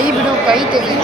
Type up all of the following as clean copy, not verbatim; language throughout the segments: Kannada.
ಕೈ ಬಿಡು, ಕೈ ತೆಗಿ.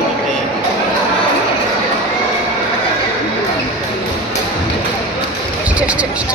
ಅಷ್ಟೇ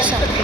ಸಾಕು.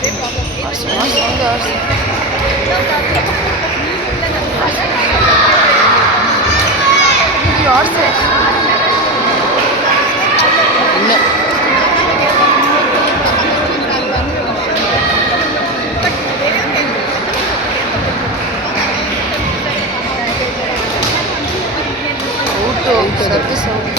Service out.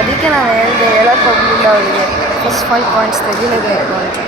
ಅದಕ್ಕೆ ನಾನು ಹೇಳಕ್ಕೆ ಹೋಗಲಿಲ್ಲ ಅವರಿಗೆ. ಫಸ್ಟ್ 5 ಪಾಯಿಂಟ್ಸ್ ತೆಗಿಲೇಬೇಕು ಅಂತ.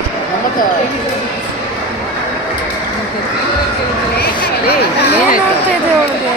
ಏನಾಗ್ತಾ ಇದೆ ಅವಳಿಗೆ?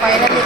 Finally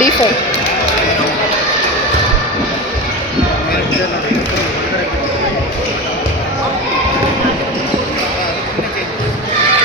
D4.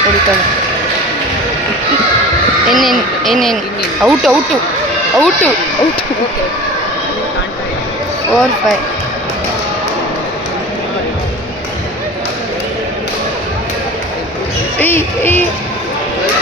ಹೊಡಿತಾನೆ. ಏನೇನು ಔಟು 4-5.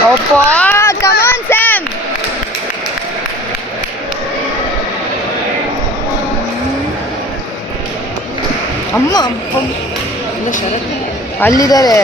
ಅಪ್ಪ ಕಮಾನ್ ಸ್ಯಾಮ್. ಅಮ್ಮ ಅಲ್ಲಿದ್ದಾರೆ.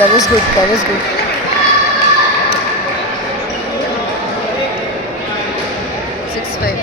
That was good. 6-5.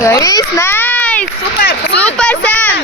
Very nice. Super Sam.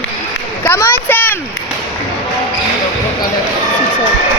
Come on Sam. 6-5.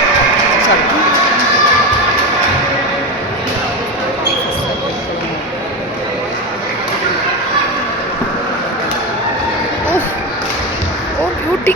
Oh beauty.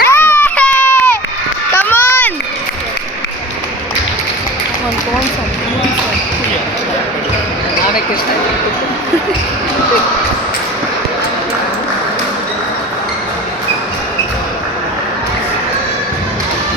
Hey! Come on. Come on Sam. ನಾನಕ್ಕೆ ಇಷ್ಟ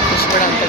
ಖುಷಿಬೇಡ ಅಂತ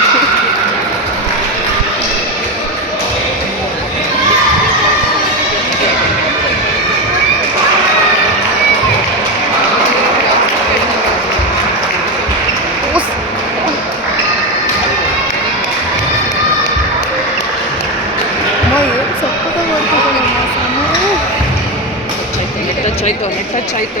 ಟಚ್ ಆಯಿತು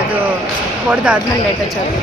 ಅದು ಹೊಡೆದಾದ್ಮೇಲೆ ನೆಟ್ ಟಚ್ ಆಯಿತು.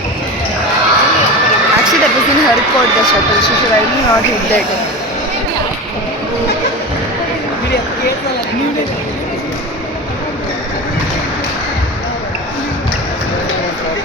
Actually that was in her court the shuttle. She should I not hit that.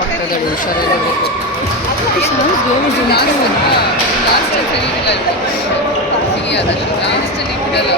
ಪಕ್ಕದಲ್ಲಿ ಹುಷಾರಿರಬೇಕು. ಲಾಸ್ಟ್ ಬಿಡಲ್ಲ.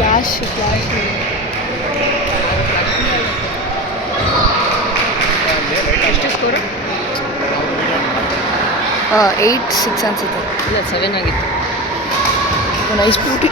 ಫ್ಲ್ಯಾಶ್ ಎಷ್ಟು ಸ್ಕೋರು? 8-6 ಅನ್ಸುತ್ತೆ. ಇಲ್ಲ 7 ಆಗಿತ್ತು. Nice beauty.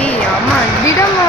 ಏಯ್ ಅಮ್ಮ ಬಿಡಮ್ಮ.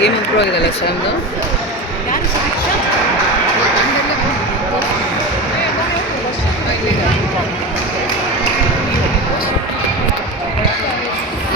ಗೇಮ್ ಇಂಪ್ರೂವ್ ಆಗಿದೆಲ್ಲ ಸ್ಯಾಮ್ದು.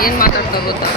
ಏನು ಮಾತಾಡ್ತಾ ಗೊತ್ತಾ?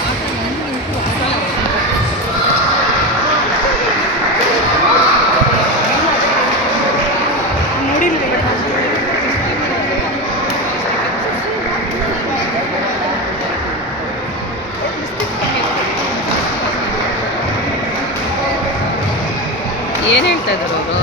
ಏನು ಹೇಳ್ತಾ ಇದ್ದಾರೆ ಅವರು?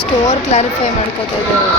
ಸ್ಕೋರ್ ಕ್ಲಾರಿಫೈ ಮಾಡ್ಕೋತಾ ಇದ್ದಾರೆ.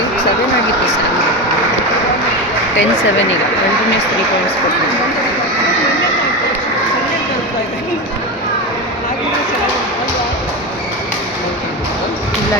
8-7 ಆಗಿತ್ತು ಸ್ಯಾಮ್. 10-7 ಈಗ ಕಂಟಿನ್ಯೂಸ್ 3 ಪಾಯಿಂಟ್ಸ್ ಕೊಡ್ತೀನಿ. ಇಲ್ಲ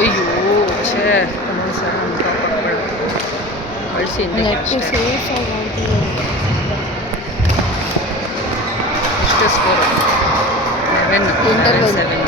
ಅಯ್ಯೋ ಛೇ ಬಳಸಿ ನೆಟ್ ಸೇಫ್ ಆಗಿ ಆಡ್ತಿದ್ದಾರೆ. ಎಷ್ಟು score? 11-7.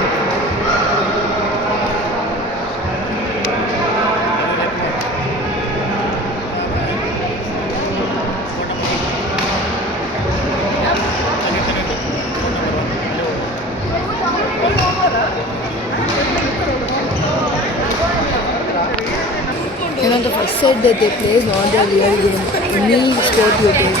On the first set that they play is not a real game. Any sport you take.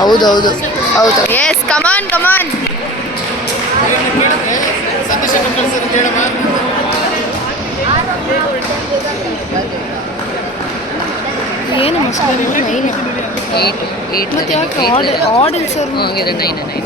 ಹೌದು. Yes come on. ಏನು ಮಸ್ತ್ 9. 8 ಮತ್ತೆ ಯಾಕೆ ಆಡಿಲ್ ಸರ್? ಹಂಗಿದೆ 9.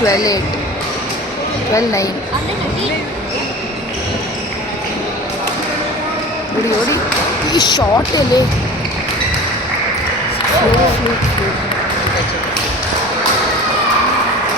12-8 12-9. ನೋಡಿ ಈ ಶಾರ್ಟ್ ಅಲ್ಲಿ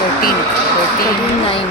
14-9.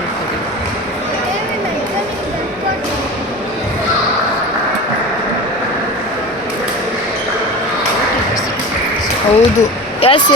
ಹೌದು. ಎಸ್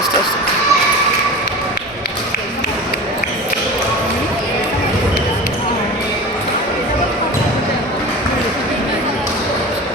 ಅಷ್ಟೇ.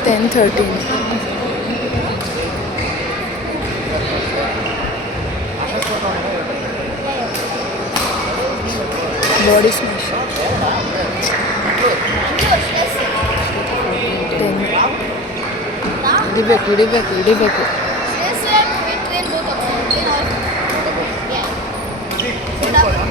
10-13. Body smash. 10. ಹಿಡಿಬೇಕು.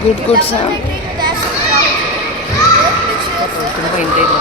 ಗುಡ್ ಸಾಮ್. ತುಂಬ ಹಿಂದೆ ಇದೆ.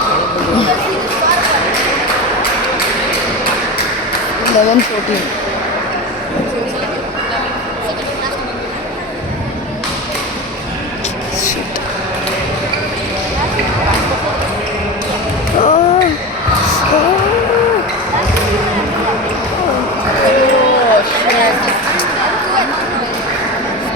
11-14.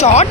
Shot.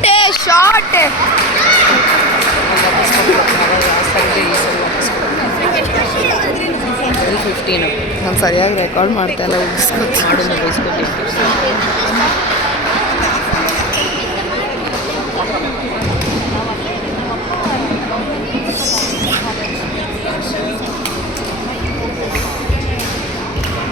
15. ನಾನು ಸರಿಯಾಗಿ ರೆಕಾರ್ಡ್ ಮಾಡ್ತಾ ಇಲ್ಲ, ಉಗಿಸ್ಕೊತೀನಿ.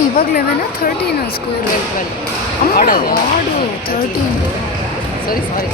ಏನು ಇವಾಗ 11 13 ಸ್ಕೋರ್ 12 ಆಡೋದು ಆಡು 13. ಸಾರಿ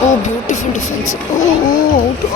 ಓ ಬ್ಯೂಟಿಫುಲ್ ಡಿಫೆನ್ಸ್. ಓ ಔಟು.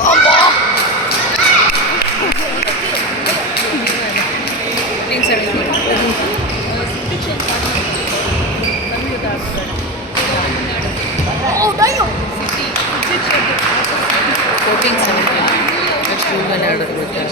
14-17 ಅಷ್ಟು ಮೇಲೆ ಆಡೋದು ಗೊತ್ತಾಗ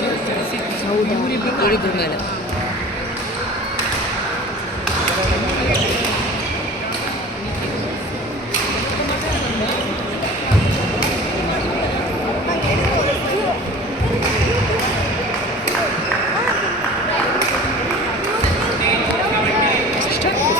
ಹೌದಾ? ಇಳಿದ್ರ ಮೇಲೆ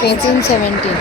Eighteen 17.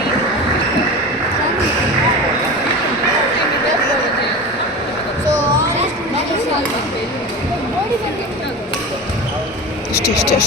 ಅಷ್ಟೇ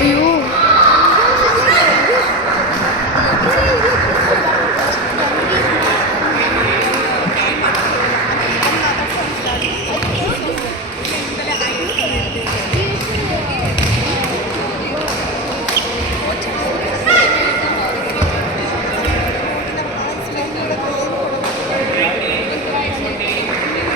ಅಯ್ಯೋ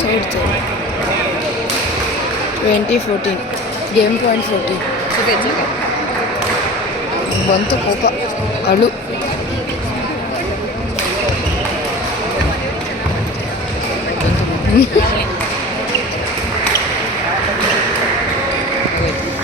Third. 2014 game point 14. ಬಂತು ಕೋಪ ಅಳು.